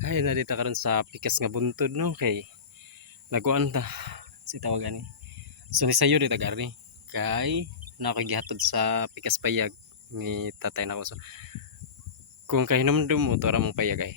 Ay na dito karon sa pikas nga buntod no kay laguan ta si tawag ani. So ni sayo dito gari kay na ako gihatod sa pikas payag ni tatay nako. So kung kahinumdum mo to ra mong payag ay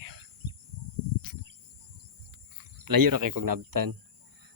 layo ra kay kog nabtan.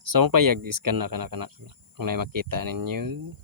So ang payag is kana kung may makita ninyo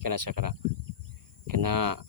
kana siya kana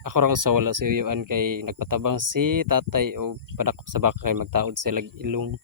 ako ra sa wala sa uyuan kay nagpatabang si tatay o padakop sa baka kay magtaod sila ilong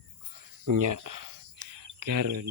niya karon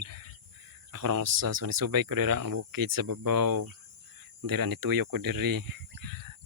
ako ra sa so nisubay ko dira ang bukid sa babaw dira nituyok ko diri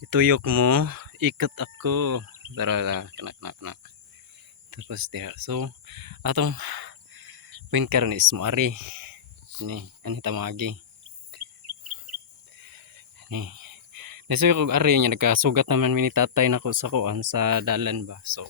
ituyok mo ikot ako dara kana tapos dira so atong point karon is moari ni ani tamagi ni nisuyo kog ari niya nagkasugat naman mini tatay nako sa kuan sa dalan ba so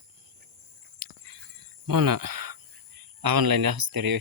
mo na akon lang last diri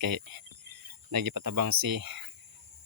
kay nagipatabang si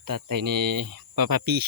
tatay ni Papa P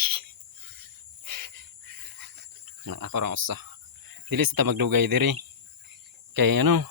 na ako ra usa dili sa ta magdugay diri kay ano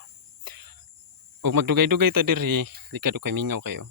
ug magdugay-dugay ta diri di ka do kay mingaw kayo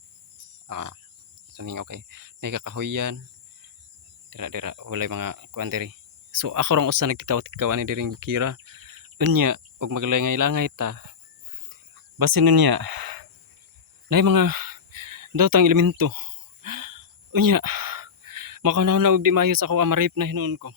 so mingaw kay may kakahuyan dira walay mga kuan diri so ako ra usa nagtikaw-tikaw ani diri bukira unya ug maglangay-langay ta basin unya nay mga dawtang elemento unya makaw na og di maayo sa ako amarip na hinuon ko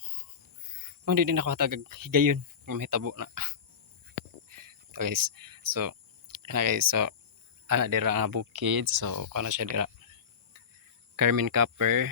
hindi din ako hatag higayon ng mahitabo na guys so ana guys so ana dira nga bukid so kana siya dira Carmen Copper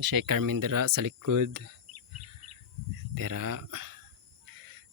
siya Carmen dira sa likod dira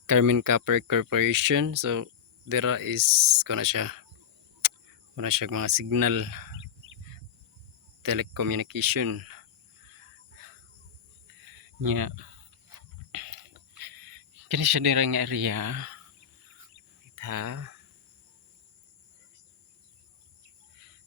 Carmen Copper Corporation so dira is kana siya mga signal telecommunication nya kini siya dira nga area ha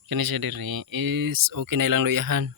kini siya diri is okay na ilang luyahan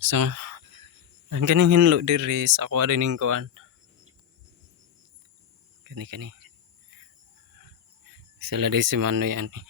so ang kaning hinlo diri sa ako ning kuan kani sila di si Manoy ani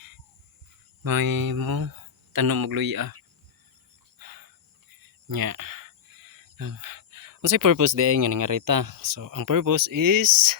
may mo tanom og luya nya unsay purpose di ay nga nangarita so ang purpose is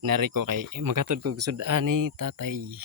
nari ko kay maghatod ko sudan ni tatay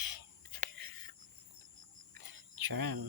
charan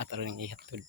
ato ring ihatod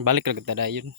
balik ra gud dayon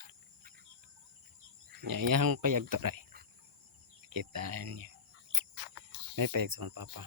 nya iyang payag to ray kita niyo may payag sa papa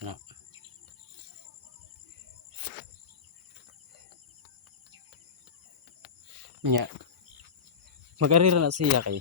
no nya magarira na siya kay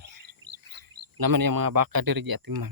naman yung mga baka diri giatiman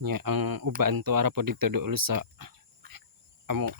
nya ang uban to ara po dito dool sa amo